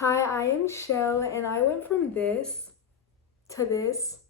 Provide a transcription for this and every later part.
Hi, I am Shell, and I went from this to this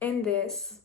and this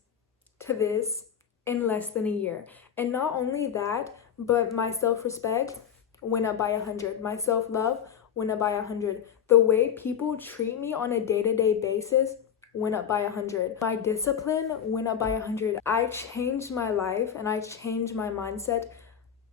to this in less than a year. And not only that, but my self-respect went up by 100. My self-love went up by 100. The way people treat me on a day-to-day basis went up by 100. My discipline went up by 100. I changed my life and I changed my mindset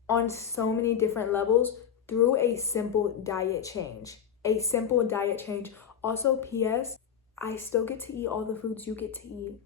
on so many different levels through a simple diet change. A simple diet change. Also, P.S., I still get to eat all the foods you get to eat,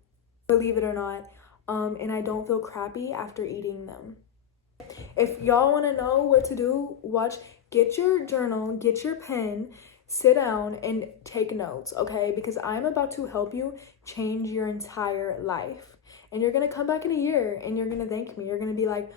believe it or not. And I don't feel crappy after eating them. If y'all want to know what to do, get your journal, get your pen, sit down and take notes, okay? Because I'm about to help you change your entire life. And you're going to come back in a year and you're going to thank me. You're going to be like,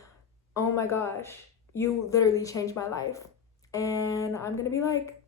oh my gosh, you literally changed my life. And I'm going to be like,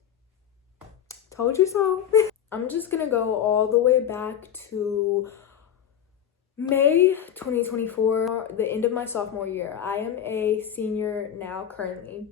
told you so. I'm just going to go all the way back to May 2024, the end of my sophomore year. I am a senior now currently.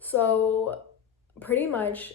So pretty much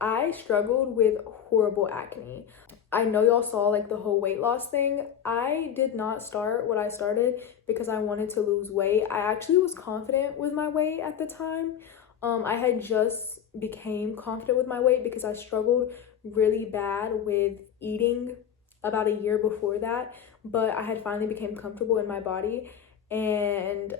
I struggled with horrible acne. I know y'all saw like the whole weight loss thing. I did not start what I started because I wanted to lose weight. I actually was confident with my weight at the time. I had just became confident with my weight because I struggled really bad with eating about a year before that, but I had finally became comfortable in my body. And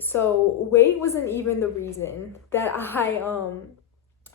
so weight wasn't even the reason that I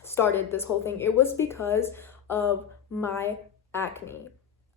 started this whole thing. It was because of my acne,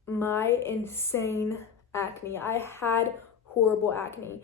my insane acne. I had horrible acne.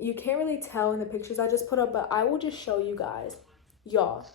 You can't really tell in the pictures I just put up, but I will just show you guys. Y'all,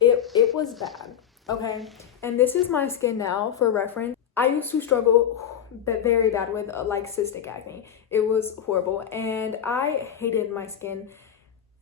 it was bad, okay? And this is my skin now for reference. I used to struggle very bad with like cystic acne. It was horrible and I hated my skin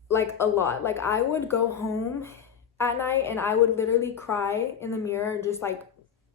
like a lot. Like I would go home at night and I would literally cry in the mirror, just like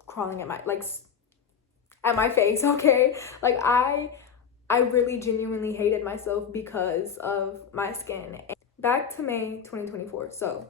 crawling at my face, okay? Like I really genuinely hated myself because of my skin. Back to May 2024. So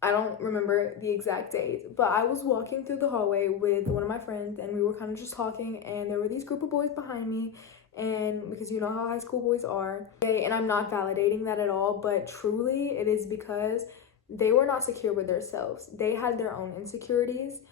I don't remember the exact date, but I was walking through the hallway with one of my friends and we were kind of just talking, and there were these group of boys behind me, and because you know how high school boys are, and I'm not validating that at all, but truly it is because they were not secure with themselves. They had their own insecurities,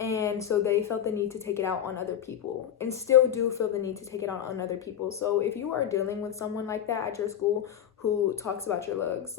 and so they felt the need to take it out on other people, and still do feel the need to take it out on other people. So if you are dealing with someone like that at your school who talks about your looks,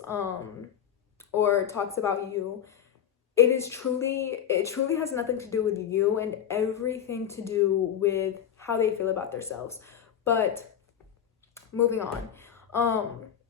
or talks about you, it truly has nothing to do with you and everything to do with how they feel about themselves. But moving on,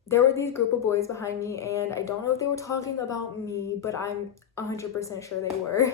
there were these group of boys behind me, and I don't know if they were talking about me, but I'm 100% sure they were.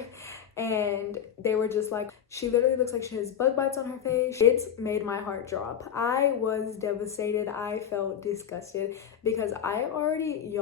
And they were just like, she literally looks like she has bug bites on her face. It made my heart drop. I was devastated. I felt disgusted because I already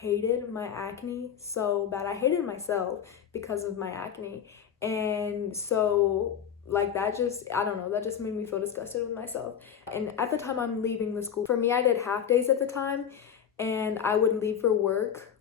hated my acne so bad. I hated myself because of my acne. And so like that just, I don't know, that just made me feel disgusted with myself. And at the time I'm leaving the school, for me, I did half days at the time, and I would leave for work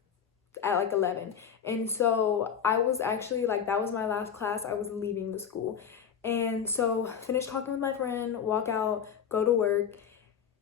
at like 11. And so I was actually like, that was my last class. I was leaving the school. And so finished talking with my friend, walk out, go to work.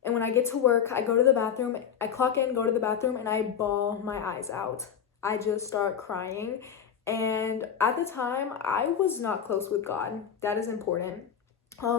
And when I get to work, I go to the bathroom, I clock in, go to the bathroom, and I bawl my eyes out. I just start crying. And at the time, I was not close with God. That is important.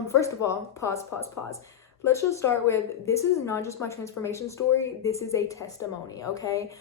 First of all, pause. Let's just start with, this is not just my transformation story. This is a testimony, okay?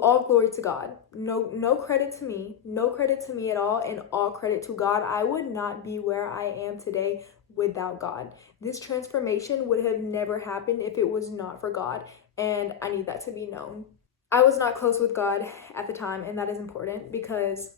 All glory to God. No credit to me. No credit to me at all, and all credit to God. I would not be where I am today without God. This transformation would have never happened if it was not for God, and I need that to be known. I was not close with God at the time, and that is important because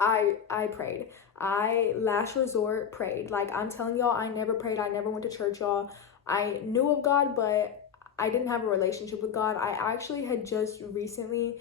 I prayed. I last resort prayed. Like I'm telling y'all, I never prayed. I never went to church, y'all. I knew of God, but I didn't have a relationship with God. I actually had just recently,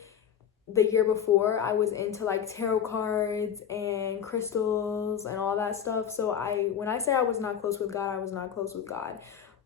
the year before, I was into like tarot cards and crystals and all that stuff. So when I say I was not close with God, I was not close with God.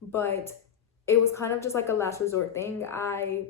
But it was kind of just like a last resort thing. I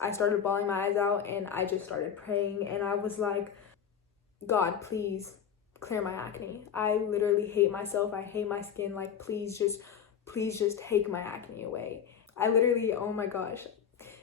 I started bawling my eyes out, and I just started praying, and I was like, God, please clear my acne. I literally hate myself. I hate my skin. Like, please just take my acne away. I literally, oh my gosh.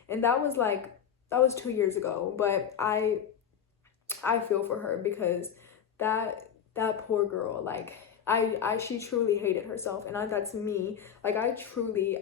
And that was 2 years ago, but I feel for her, because that poor girl, like, she truly hated herself, and that's me. Like, I truly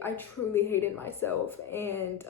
hated myself, and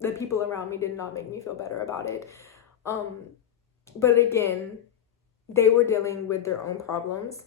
the people around me did not make me feel better about it. But again, they were dealing with their own problems,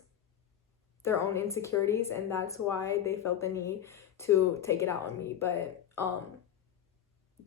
their own insecurities, and that's why they felt the need to take it out on me. But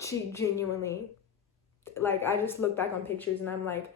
she genuinely, like, I just look back on pictures and I'm like,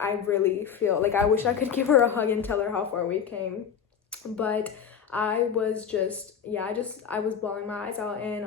I really feel like I wish I could give her a hug and tell her how far we came. But I was just, I was bawling my eyes out, and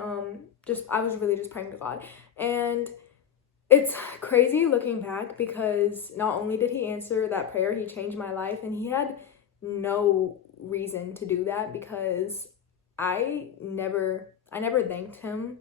I was really just praying to God. And it's crazy looking back, because not only did he answer that prayer, he changed my life, and he had no reason to do that, because I never thanked him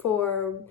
for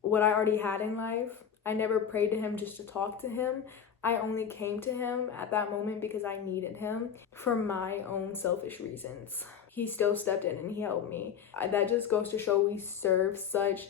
what I already had in life. I never prayed to him just to talk to him. I only came to him at that moment because I needed him for my own selfish reasons. He still stepped in and he helped me. That just goes to show we serve such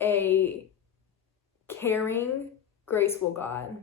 a caring, graceful God.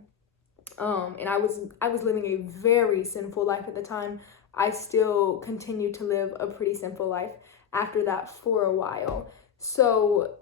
And I was living a very sinful life at the time. I still continued to live a pretty sinful life after that for a while. So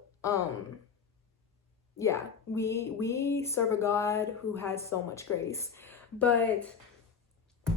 yeah, we serve a God who has so much grace. But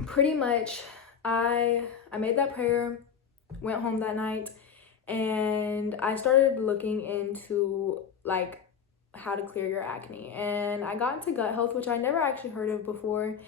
pretty much I made that prayer, went home that night, and I started looking into like how to clear your acne, and I got into gut health, which I never actually heard of before,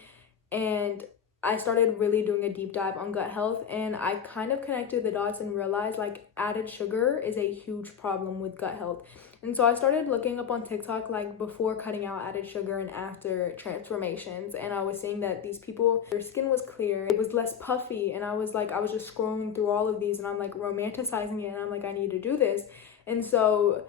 and I started really doing a deep dive on gut health, and I kind of connected the dots and realized like added sugar is a huge problem with gut health. And so I started looking up on TikTok, like before cutting out added sugar and after transformations, and I was seeing that these people, their skin was clear, it was less puffy, and I was just scrolling through all of these, and I'm like romanticizing it, and I'm like, I need to do this. And so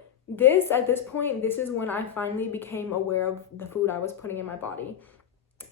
at this point, this is when I finally became aware of the food I was putting in my body.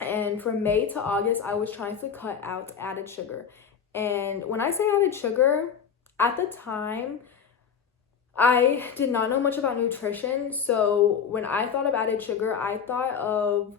And from May to August, I was trying to cut out added sugar. And when I say added sugar, at the time, I did not know much about nutrition. So when I thought of added sugar, I thought of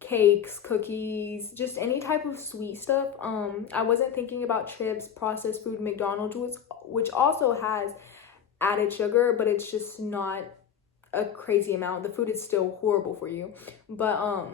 cakes, cookies, just any type of sweet stuff. I wasn't thinking about chips, processed food, McDonald's, which also has added sugar, but it's just not a crazy amount. The food is still horrible for you. But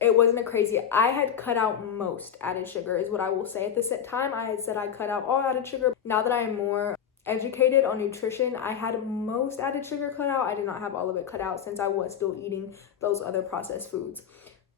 it wasn't a crazy, I had cut out most added sugar is what I will say. At the time, I had said I cut out all added sugar. Now that I am more educated on nutrition, I had most added sugar cut out. I did not have all of it cut out since I was still eating those other processed foods.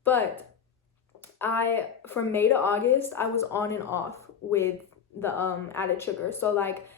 But from May to August, I was on and off with the added sugar. So like,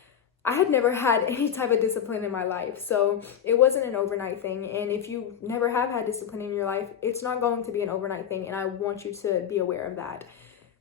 I had never had any type of discipline in my life, so it wasn't an overnight thing. And if you never have had discipline in your life, it's not going to be an overnight thing, and I want you to be aware of that.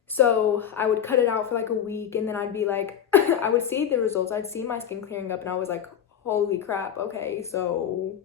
So I would cut it out for like a week, and then I'd be like, I would see the results. I'd see my skin clearing up, and I was like, holy crap, okay, so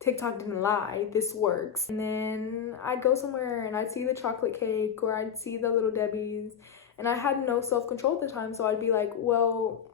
TikTok didn't lie, this works. And then I'd go somewhere, and I'd see the chocolate cake, or I'd see the Little Debbie's, and I had no self-control at the time, so I'd be like, well,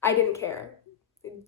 I didn't care.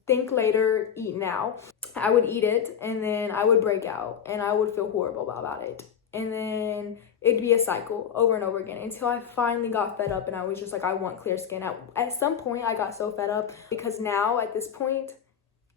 Think later, eat now. I would eat it, and then I would break out, and I would feel horrible about it. And then it'd be a cycle over and over again until I finally got fed up, and I was just like, I want clear skin. At some point, I got so fed up because now at this point,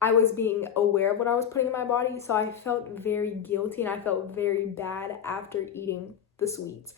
I was being aware of what I was putting in my body, so I felt very guilty, and I felt very bad after eating the sweets.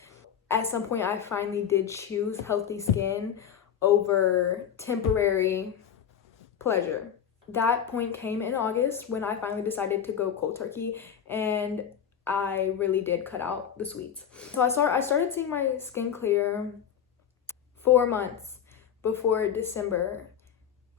At some point, I finally did choose healthy skin over temporary pleasure. That point came in August when I finally decided to go cold turkey, and I really did cut out the sweets. So I started seeing my skin clear 4 months before December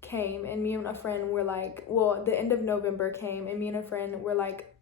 came, and me and a friend were like, well, the end of November came, and me and a friend were like,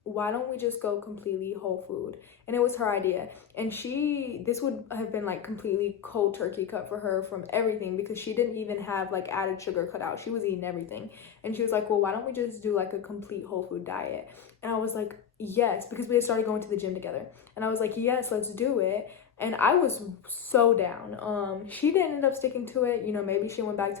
why don't we just go completely whole food? And it was her idea. And this would have been like completely cold turkey cut for her from everything, because she didn't even have like added sugar cut out. She was eating everything. And she was like, well, why don't we just do like a complete whole food diet? And I was like, yes, because we had started going to the gym together. And I was like, yes, let's do it. And I was so down. She didn't end up sticking to it. You know, maybe she went back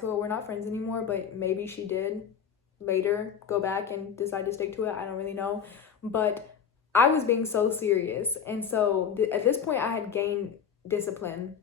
to it. We're not friends anymore, but maybe she did later go back and decide to stick to it. I don't really know. But I was being so serious. And so at this point, I had gained discipline.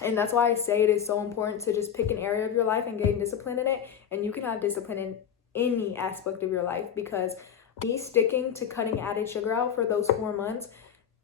And that's why I say it is so important to just pick an area of your life and gain discipline in it. And you can have discipline in any aspect of your life, because me sticking to cutting added sugar out for those 4 months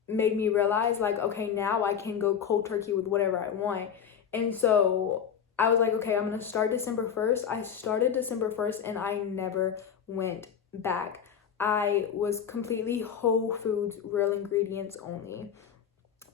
made me realize, like, okay, now I can go cold turkey with whatever I want. And so I was like, okay, I'm gonna start December 1st. I started December 1st and I never went back. I was completely whole foods, real ingredients only.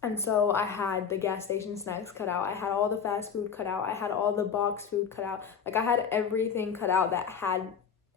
And so I had the gas station snacks cut out. I had all the fast food cut out. I had all the box food cut out. Like, I had everything cut out that had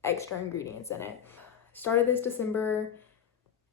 extra ingredients in it. Started this December,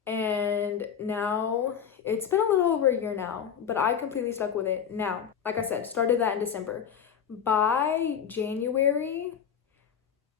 and now it's been a little over a year now, but I completely stuck with it. Now, like I said, started that in December. By January,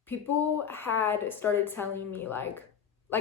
people had started telling me, like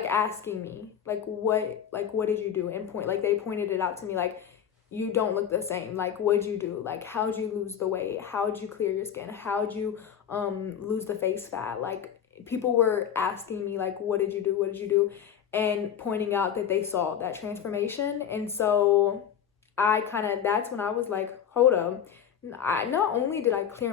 asking me, what did you do? And they pointed it out to me, like, you don't look the same. Like, what'd you do? Like, how'd you lose the weight? How'd you clear your skin? How'd you lose the face fat? Like, people were asking me, like, what did you do? What did you do? And pointing out that they saw that transformation. And so that's when I was like, hold up. Not only did I clear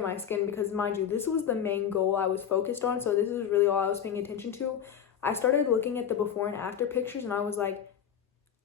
my skin, because mind you, this was the main goal I was focused on. So this is really all I was paying attention to. I started looking at the before and after pictures, and I was like,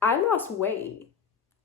I lost weight.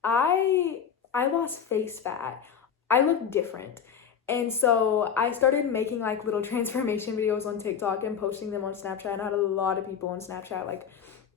I lost face fat. I look different. And so I started making like little transformation videos on TikTok and posting them on Snapchat. And I had a lot of people on Snapchat, like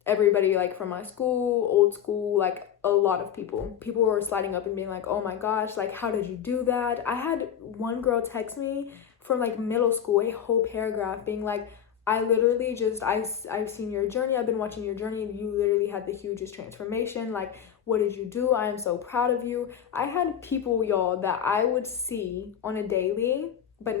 everybody, like from my school, old school, like a lot of people were sliding up and being like, oh my gosh, like, how did you do that? I had one girl text me from like middle school, a whole paragraph being like, I literally I've seen your journey. I've been watching your journey. You literally had the hugest transformation. Like, what did you do? I am so proud of you. I had people, y'all, that I would see on a daily but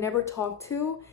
never talk to,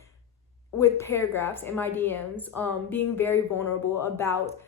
with paragraphs in my DMs, being very vulnerable about,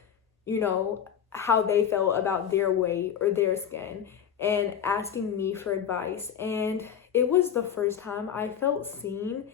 you know, how they felt about their weight or their skin, and asking me for advice. And it was the first time I felt seen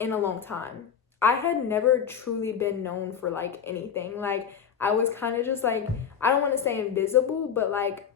in a long time. I had never truly been known for like anything. Like, I was kind of just like, I don't want to say invisible, but like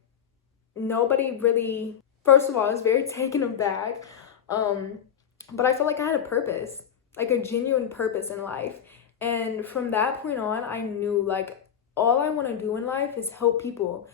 nobody really, first of all, I was very taken aback. But I felt like I had a purpose, like a genuine purpose in life. And from that point on, I knew like all I want to do in life is help people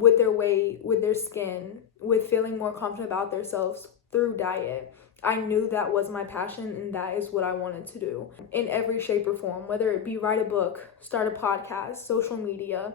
with their weight, with their skin, with feeling more confident about themselves through diet. I knew that was my passion, and that is what I wanted to do in every shape or form, whether it be write a book, start a podcast, social media,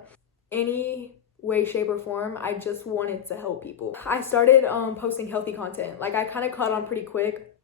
any way, shape, or form. I just wanted to help people. I started posting healthy content. Like, I kind of caught on pretty quick,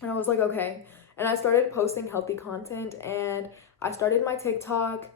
and I was like, okay. And I started posting healthy content, and I started my TikTok.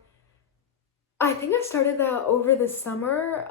I think I started that over the summer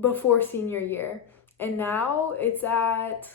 before senior year. And now it's at,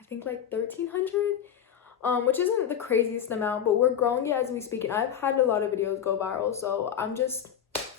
I think, like 1,300, which isn't the craziest amount, but we're growing it as we speak. And I've had a lot of videos go viral, so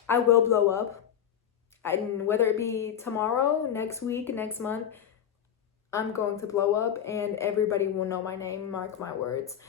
I will blow up. And whether it be tomorrow, next week, next month, I'm going to blow up, and everybody will know my name, mark my words.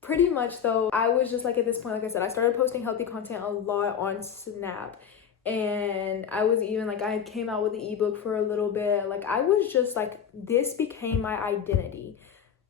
Pretty much though, I was just like, at this point, like I said, I started posting healthy content a lot on Snap. And I was even like, I came out with the ebook for a little bit. Like, I was just like, this became my identity.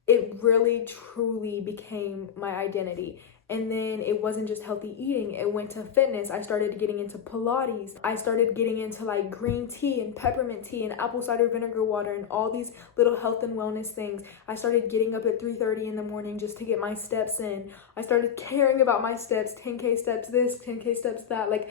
It really truly became my identity. And then it wasn't just healthy eating, it went to fitness. I started getting into Pilates. I started getting into like green tea and peppermint tea and apple cider vinegar water and all these little health and wellness things. I started getting up at 3:30 in the morning just to get my steps in. I started caring about my steps, 10K steps this, 10K steps that. Like,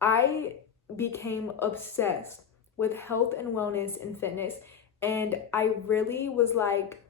I became obsessed with health and wellness and fitness. And I really was like,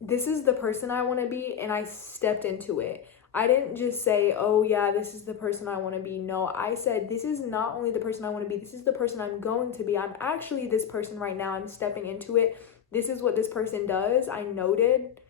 this is the person I want to be. And I stepped into it. I didn't just say, oh yeah, this is the person I want to be. No, I said, this is not only the person I want to be, this is the person I'm going to be. I'm actually this person right now. I'm stepping into it. This is what this person does. I noted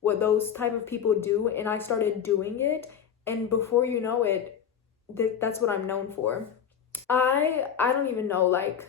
what those type of people do, and I started doing it. And before you know it, that's what I'm known for. I don't even know, like,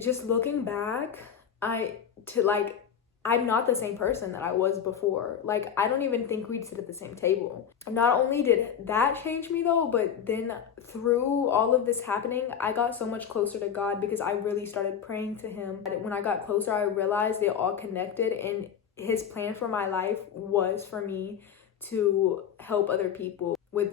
just looking back, I'm not the same person that I was before. Like, I don't even think we'd sit at the same table. Not only did that change me though, but then through all of this happening, I got so much closer to God because I really started praying to him. When I got closer, I realized they all connected, and his plan for my life was for me to help other people with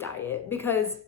diet. Because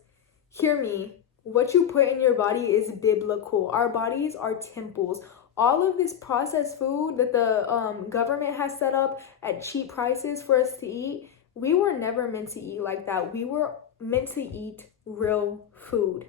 hear me, what you put in your body is biblical. Our bodies are temples. All of this processed food that the government has set up at cheap prices for us to eat, we were never meant to eat like that. We were meant to eat real food.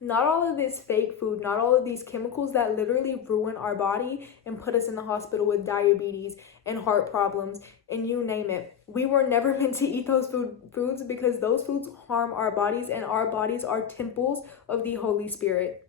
Not all of this fake food, not all of these chemicals that literally ruin our body and put us in the hospital with diabetes and heart problems and you name it. We were never meant to eat those foods because those foods harm our bodies, and our bodies are temples of the Holy Spirit.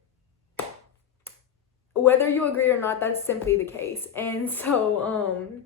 Whether you agree or not, that's simply the case. And so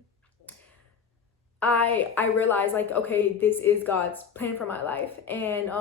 I realized, like, okay, this is God's plan for my life. And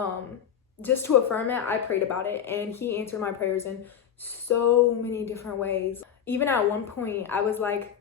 just to affirm it, I prayed about it, and he answered my prayers in so many different ways. Even at one point, I was like,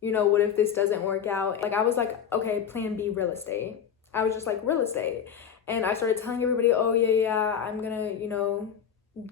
you know, what if this doesn't work out? Like, I was like, okay, plan B, real estate. I was just like, real estate. And I started telling everybody, oh yeah, I'm gonna, you know,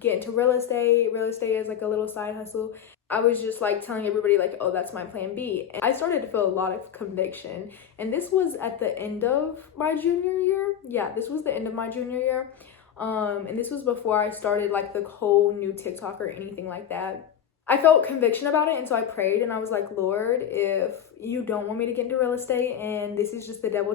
get into real estate. Real estate is like a little side hustle. I was just like telling everybody like, oh, that's my plan B. And I started to feel a lot of conviction. And this was at the end of my junior year. Yeah, this was the end of my junior year. And this was before I started like the whole new TikTok or anything like that. I felt conviction about it, and so I prayed, and I was like, Lord, if you don't want me to get into real estate and this is just the devil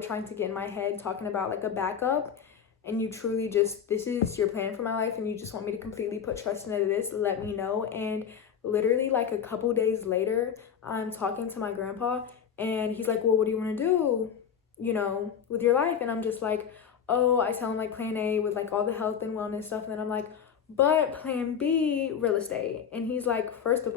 trying to get in my head talking about like a backup, and you truly just, this is your plan for my life and you just want me to completely put trust into this, let me know. And literally like a couple days later, I'm talking to my grandpa, and he's like, well, what do you want to do, you know, with your life? And I'm just like, oh, I tell him like plan A with like all the health and wellness stuff, and then I'm like, but plan B, real estate. And he's like, first of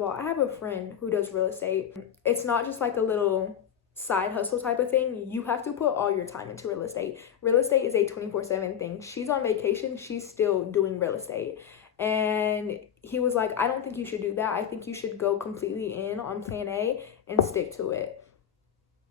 all, I have a friend who does real estate. It's not just like a little side hustle type of thing. You have to put all your time into real estate. Real estate is a 24/7 thing. She's on vacation, she's still doing real estate. And he was like, I don't think you should do that. I think you should go completely in on plan A and stick to it.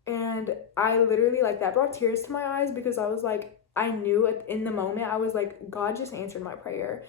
And I literally, like, that brought tears to my eyes because I was like, I knew in the moment, I was like, God just answered my prayer.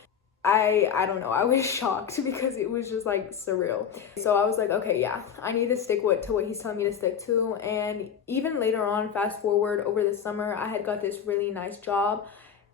I don't know, I was shocked because it was just like surreal. So I was like, okay, yeah, I need to stick to what he's telling me to stick to. And even later on, fast forward over the summer, I had got this really nice job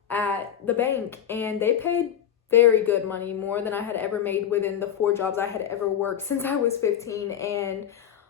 at the bank, and they paid very good money, more than I had ever made within the 4 jobs I had ever worked since I was 15. And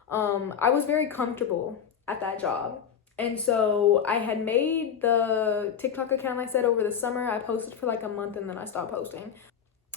I was very comfortable at that job. And so I had made the TikTok account, I said, over the summer. I posted for like a month and then I stopped posting.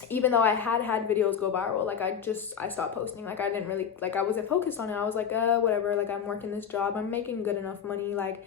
Even though I had videos go viral, like I stopped posting. Like I didn't really, like I wasn't focused on it. I was like, whatever, like I'm working this job, I'm making good enough money. Like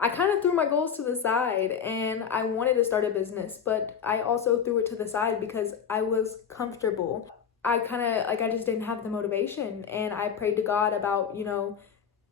I kind of threw my goals to the side, and I wanted to start a business, but I also threw it to the side because I was comfortable. I kind of, like, I just didn't have the motivation, and I prayed to God about, you know,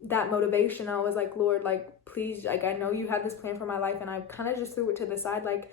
that motivation. I was like, Lord, like, please, like, I know you had this plan for my life, and I kind of just threw it to the side, like,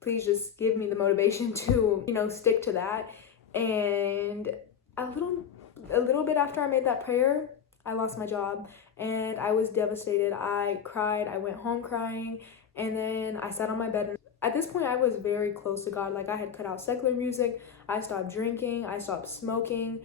please just give me the motivation to, you know, stick to that. And a little bit after I made that prayer, I lost my job, and I was devastated. I cried. I went home crying, and then I sat on my bed. At this point, I was very close to God. Like, I had cut out secular music. I stopped drinking. I stopped smoking.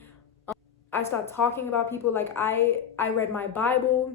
I stopped talking about people. Like, I read my Bible,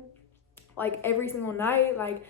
like, every single night. Like,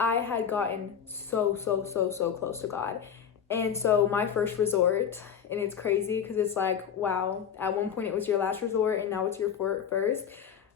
I had gotten so close to God. And so my first resort, and it's crazy because it's like, wow, at one point it was your last resort and now it's your first.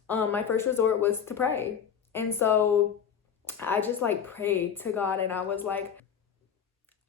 My first resort was to pray. And so I just like prayed to God, and I was like,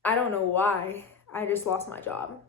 I don't know why I just lost my job.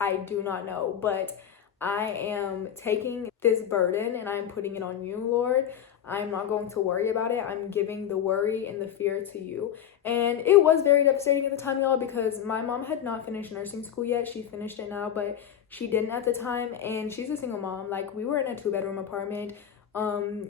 I do not know, but I am taking this burden and I'm putting it on you, Lord. I'm not going to worry about it. I'm giving the worry and the fear to you. And it was very devastating at the time, y'all, because my mom had not finished nursing school yet. She finished it now, but she didn't at the time, and she's a single mom. Like, we were in a 2-bedroom apartment.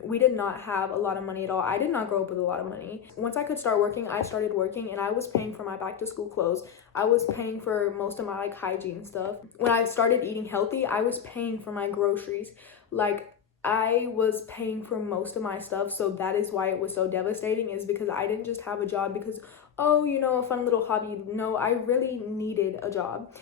We did not have a lot of money at all. I did not grow up with a lot of money. Once I could start working, I started working, and I was paying for my back to school clothes. I was paying for most of my like hygiene stuff. When I started eating healthy, I was paying for my groceries. Like, I was paying for most of my stuff. So that is why it was so devastating, is because I didn't just have a job because, oh, you know, a fun little hobby. No, I really needed a job.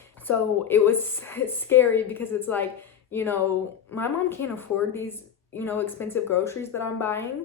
So it was scary because it's like, you know, my mom can't afford these, you know, expensive groceries that I'm buying.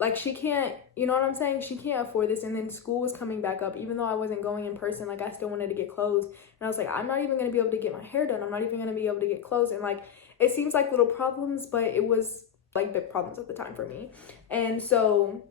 Like, she can't, you know what I'm saying? She can't afford this. And then school was coming back up. Even though I wasn't going in person, like, I still wanted to get clothes. And I was like, I'm not even going to be able to get my hair done. I'm not even going to be able to get clothes. And like, it seems like little problems, but it was like big problems at the time for me. And so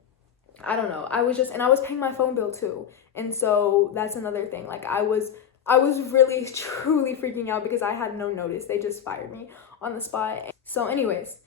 I don't know. I was paying my phone bill too. And so that's another thing. Like, I was really truly freaking out because I had no notice. They just fired me on the spot. So anyways,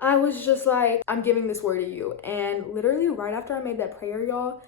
I was just like, I'm giving this word to you. And literally right after I made that prayer, y'all,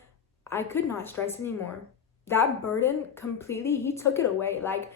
I could not stress anymore. That burden completely, he took it away. Like,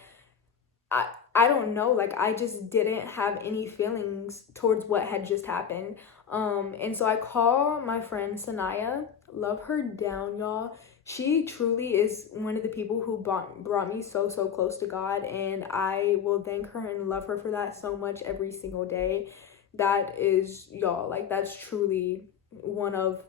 I don't know, like, I just didn't have any feelings towards what had just happened. And so I call my friend Sanaya, love her down, y'all. She truly is one of the people who brought me so close to God, and I will thank her and love her for that so much every single day. That is, y'all, like, that's truly one of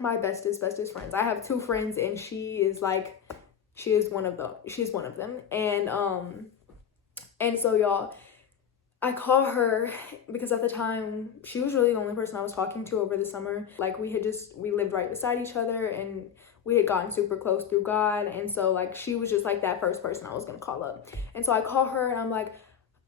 my bestest friends. I have 2 friends, and she's one of them. And so, y'all, I call her because at the time she was really the only person I was talking to over the summer. Like, we lived right beside each other, and we had gotten super close through God. And so, like, she was just like that first person I was gonna call up. And so I call her and I'm like,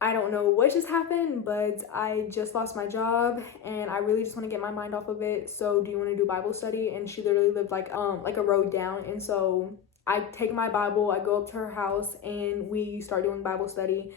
I don't know what just happened, but I just lost my job and I really just want to get my mind off of it. So do you want to do Bible study? And she literally lived like a road down. And so I take my Bible, I go up to her house, and we start doing Bible study.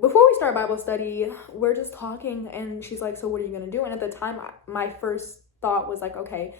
Before we start Bible study, we're just talking, and she's like, so what are you gonna do? And at the time, my first thought was like, okay,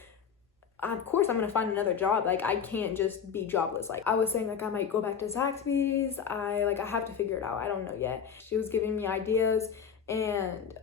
of course I'm gonna find another job. Like, I can't just be jobless. Like, I was saying, like, I might go back to Zaxby's. I have to figure it out. I don't know yet. She was giving me ideas, and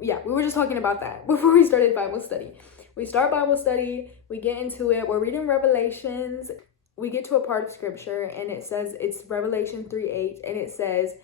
yeah, we were just talking about that before we started Bible study. We start Bible study, we get into it, we're reading Revelations. We get to a part of scripture, and it says, it's Revelation 3:8, and it says,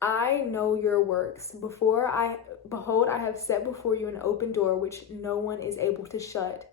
I know your works. Behold, I have set before you an open door which no one is able to shut.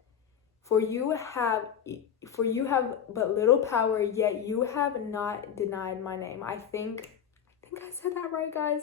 For you have but little power, yet you have not denied my name. I think I said that right, guys.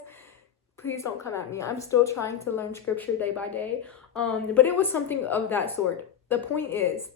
Please don't come at me. I'm still trying to learn scripture day by day. But it was something of that sort. The point is,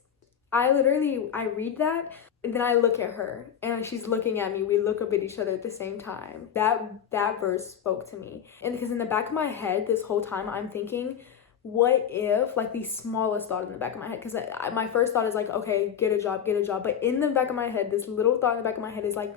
I read that, and then I look at her, and she's looking at me. We look up at each other at the same time. That verse spoke to me. And because in the back of my head, this whole time, I'm thinking, what if, like, the smallest thought in the back of my head, because my first thought is like, okay, get a job. But in the back of my head, this little thought in the back of my head is like,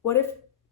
what if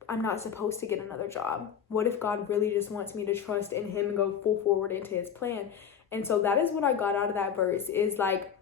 I'm not supposed to get another job? What if God really just wants me to trust in him and go full forward into his plan? And so that is what I got out of that verse, is like,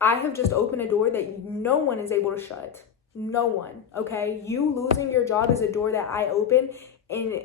I have just opened a door that no one is able to shut. No one, okay? You losing your job is a door that I open, and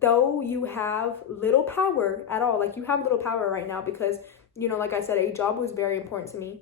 though you have little power at all, like, you have little power right now because, you know, like I said, a job was very important to me.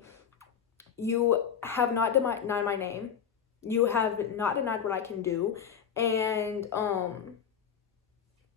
You have not denied my name. You have not denied what I can do. And,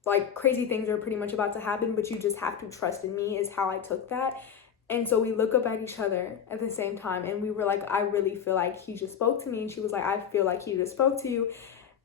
like, crazy things are pretty much about to happen, but you just have to trust in me, is how I took that. And so we look up at each other at the same time, and we were like, I really feel like he just spoke to me. And she was like, I feel like he just spoke to you.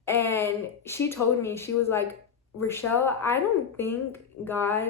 And she told me, she was like, Rochelle, I don't think God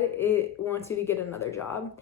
wants you to get another job.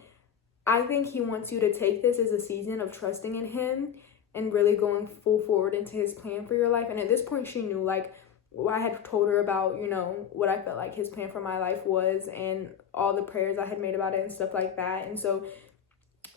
I think he wants you to take this as a season of trusting in him and really going full forward into his plan for your life. And at this point, she knew, like, I had told her about, you know, what I felt like his plan for my life was and all the prayers I had made about it and stuff like that. And so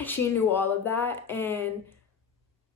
she knew all of that. And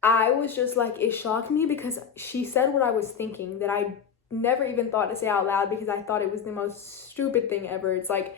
I was just like, it shocked me because she said what I was thinking that I never even thought to say out loud because I thought it was the most stupid thing ever. It's like,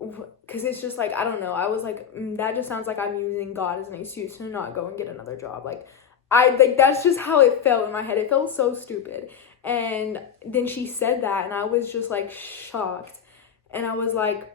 because it's just like, I don't know, I was like, that just sounds like I'm using God as an excuse to not go and get another job. Like, that's just how it felt in my head. It felt so stupid. And then she said that, and I was just like shocked. And I was like,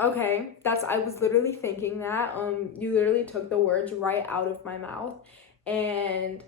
okay, I was literally thinking that. You literally took the words right out of my mouth. And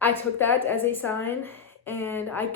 I took that as a sign. And I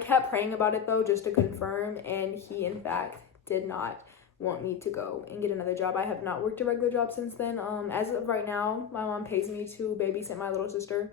kept praying about it though, just to confirm. And he, in fact, did not want me to go and get another job. I have not worked a regular job since then. As of right now, my mom pays me to babysit my little sister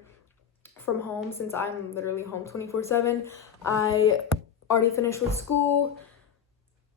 from home, since I'm literally home 24/7. I already finished with school,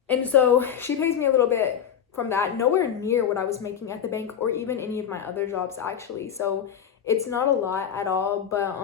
and so she pays me a little bit from that. Nowhere near what I was making at the bank or even any of my other jobs, actually. So it's not a lot at all, but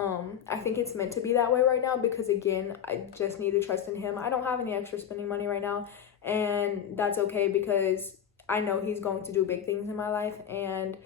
I think it's meant to be that way right now, because again, I just need to trust in him. I don't have any extra spending money right now, and that's okay, because I know he's going to do big things in my life, and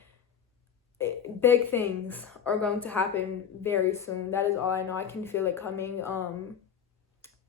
big things are going to happen very soon. That is all I know. I can feel it coming.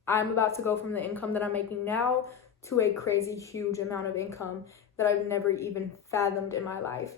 I'm about to go from the income that I'm making now to a crazy huge amount of income that I've never even fathomed in my life.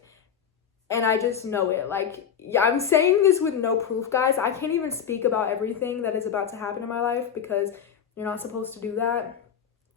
And I just know it. Like, yeah, I'm saying this with no proof, guys. I can't even speak about everything that is about to happen in my life, because you're not supposed to do that.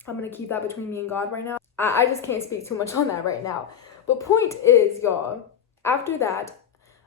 I'm going to keep that between me and God right now. I just can't speak too much on that right now. But point is, y'all, after that,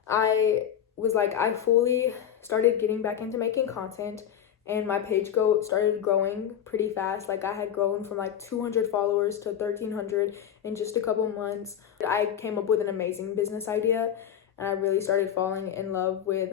I was like, I fully started getting back into making content, and my page started growing pretty fast. Like, I had grown from like 200 followers to 1,300 in just a couple months. I came up with an amazing business idea, and I really started falling in love with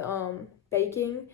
baking.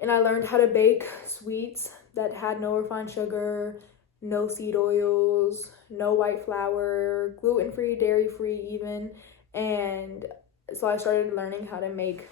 And I learned how to bake sweets that had no refined sugar, no seed oils, no white flour, gluten-free, dairy-free even. And so I started learning how to make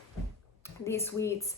these sweets,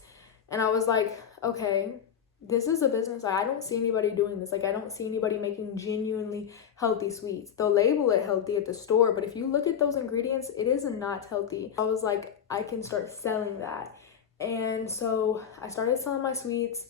and I was like, okay, this is a business. I don't see anybody doing this. Like, I don't see anybody making genuinely healthy sweets. They'll label it healthy at the store, but if you look at those ingredients, it is not healthy. I was like, I can start selling that. And so I started selling my sweets,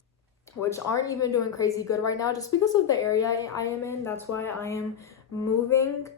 which aren't even doing crazy good right now, just because of the area I am in. That's why I am moving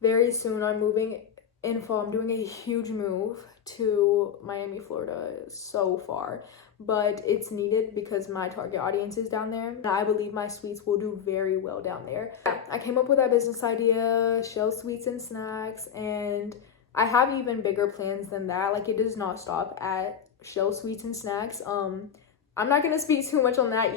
very soon. I'm moving in fall. I'm doing a huge move to Miami, Florida, so far, but it's needed because my target audience is down there, and I believe my sweets will do very well down there. I came up with that business idea, Shell Sweets and Snacks, and I have even bigger plans than that. Like, it does not stop at Shell Sweets and Snacks. I'm not going to speak too much on that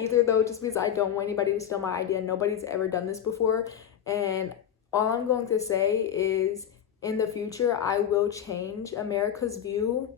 either, though, just because I don't want anybody to steal my idea. Nobody's ever done this before, and all I'm going to say is, in the future, I will change America's view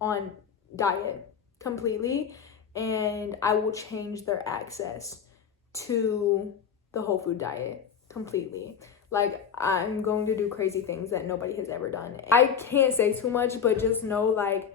on diet completely, and I will change their access to the whole food diet completely. Like, I'm going to do crazy things that nobody has ever done. I can't say too much, but just know, like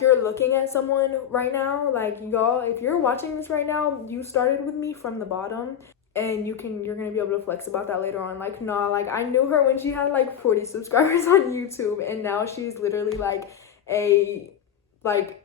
you're looking at someone right now. Like, y'all, if you're watching this right now, you started with me from the bottom. And you're gonna be able to flex about that later on. Like, nah, like, I knew her when she had like 40 subscribers on YouTube, and now she's literally like a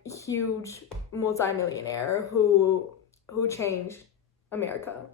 huge multimillionaire who changed America.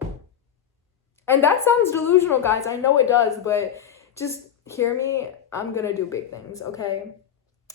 And that sounds delusional, guys. I know it does, but just hear me. I'm gonna do big things, okay?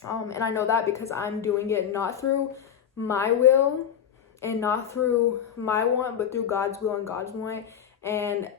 And I know that because I'm doing it not through my will and not through my want, but through God's will and God's want. And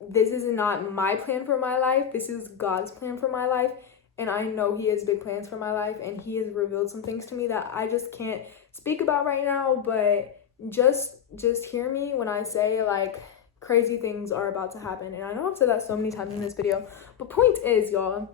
this is not my plan for my life. This is God's plan for my life. And I know he has big plans for my life, and he has revealed some things to me that I just can't speak about right now. But just hear me when I say, like, crazy things are about to happen. And I know I've said that so many times in this video, but point is, y'all,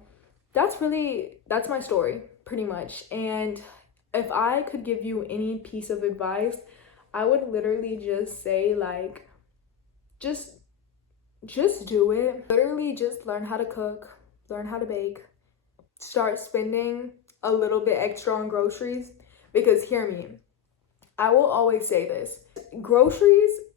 that's my story pretty much. And if I could give you any piece of advice, I would literally just say, like, just do it. Literally just learn how to cook, learn how to bake, start spending a little bit extra on groceries. Because hear me, I will always say this,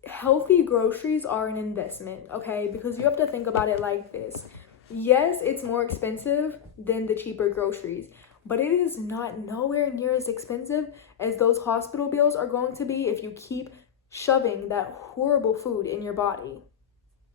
healthy groceries are an investment, okay? Because you have to think about it like this. Yes, it's more expensive than the cheaper groceries, but it is not nowhere near as expensive as those hospital bills are going to be if you keep shoving that horrible food in your body.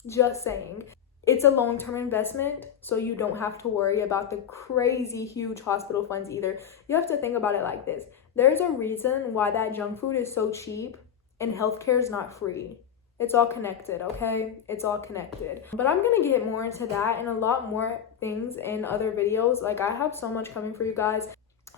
Just saying. It's a long-term investment, so you don't have to worry about the crazy huge hospital funds either. You have to think about it like this. There's a reason why that junk food is so cheap and healthcare is not free. It's all connected, okay? It's all connected. But I'm gonna get more into that and a lot more things in other videos. Like, I have so much coming for you guys.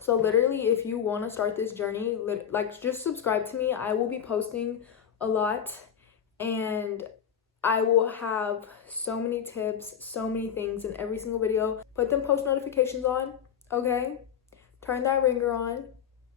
So literally, if you want to start this journey, like, just subscribe to me. I will be posting a lot, and I will have so many tips, so many things in every single video. Put them post notifications on, okay? Turn that ringer on,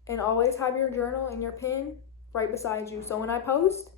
and always have your journal and your pen right beside you. So when I post,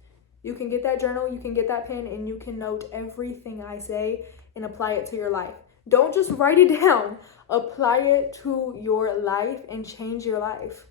you can get that journal, you can get that pen, and you can note everything I say and apply it to your life. Don't just write it down. Apply it to your life and change your life.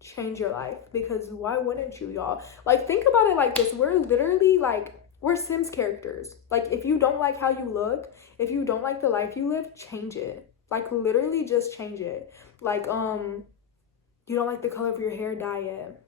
Change your life, because why wouldn't you, y'all? Like, think about it like this. We're literally like, we're Sims characters. Like, if you don't like how you look, if you don't like the life you live, change it. Like, literally just change it. Like, you don't like the color of your hair, dye it.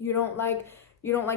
You don't like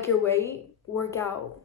your weight, work out.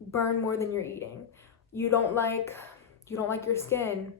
Burn more than you're eating. You don't like your skin,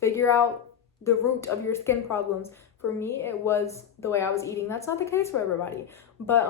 figure out the root of your skin problems. For me, it was the way I was eating. That's not the case for everybody. But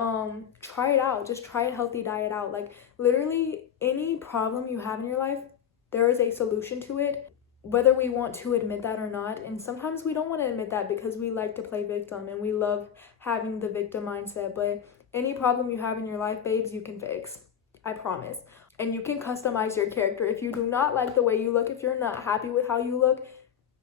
try it out. Just try a healthy diet out. Like, literally any problem you have in your life, there is a solution to it, whether we want to admit that or not. And sometimes we don't want to admit that because we like to play victim and we love having the victim mindset. But any problem you have in your life, babes, you can fix. I promise. And you can customize your character. If you do not like the way you look, if you're not happy with how you look,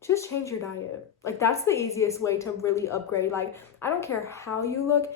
just change your diet. Like, that's the easiest way to really upgrade. Like, I don't care how you look.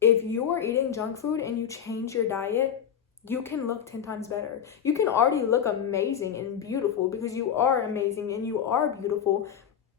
If you are eating junk food and you change your diet, you can look 10 times better. You can already look amazing and beautiful, because you are amazing and you are beautiful.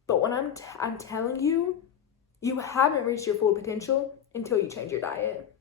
But when I'm telling you, you haven't reached your full potential until you change your diet.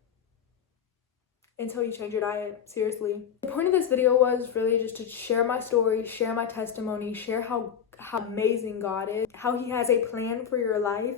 Seriously. The point of this video was really just to share my story, share my testimony, share how amazing God is, how he has a plan for your life,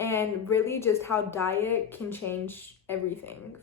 and really just how diet can change everything.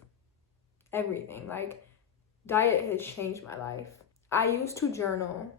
Like, diet has changed my life. I used to journal.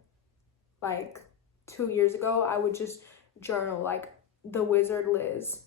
Like, 2 years ago, I would just journal, like the Wizard Liz,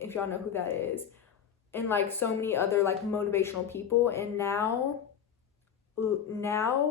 if y'all know who that is, and like so many other like motivational people. And now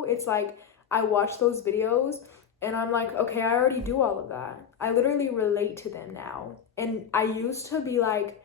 it's like I watch those videos and I'm like, okay, I already do all of that. I literally relate to them now. And I used to be like,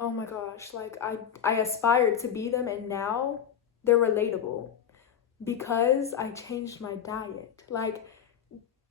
oh my gosh, like I aspired to be them, and now they're relatable because I changed my diet. Like,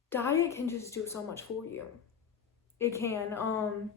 diet can just do so much for you. It can.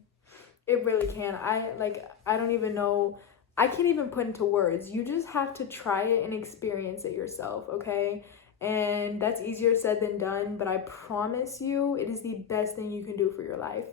It really can. I don't even know. I can't even put into words. You just have to try it and experience it yourself, okay? And that's easier said than done, but I promise you, it is the best thing you can do for your life.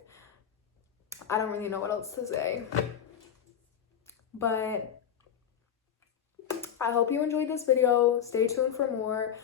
I don't really know what else to say. But I hope you enjoyed this video. Stay tuned for more.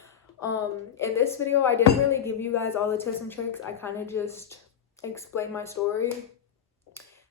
In this video, I didn't really give you guys all the tips and tricks. I kind of just explained my story.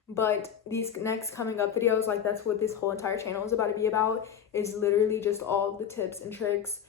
But these next coming up videos, like, that's what this whole entire channel is about to be about, is literally just all the tips and tricks,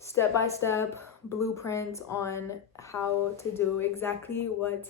step-by-step blueprints on how to do exactly what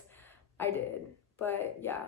I did. But yeah,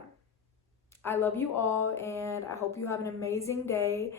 I love you all, and I hope you have an amazing day,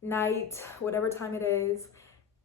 night, whatever time it is.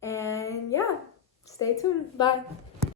And yeah, stay tuned. Bye.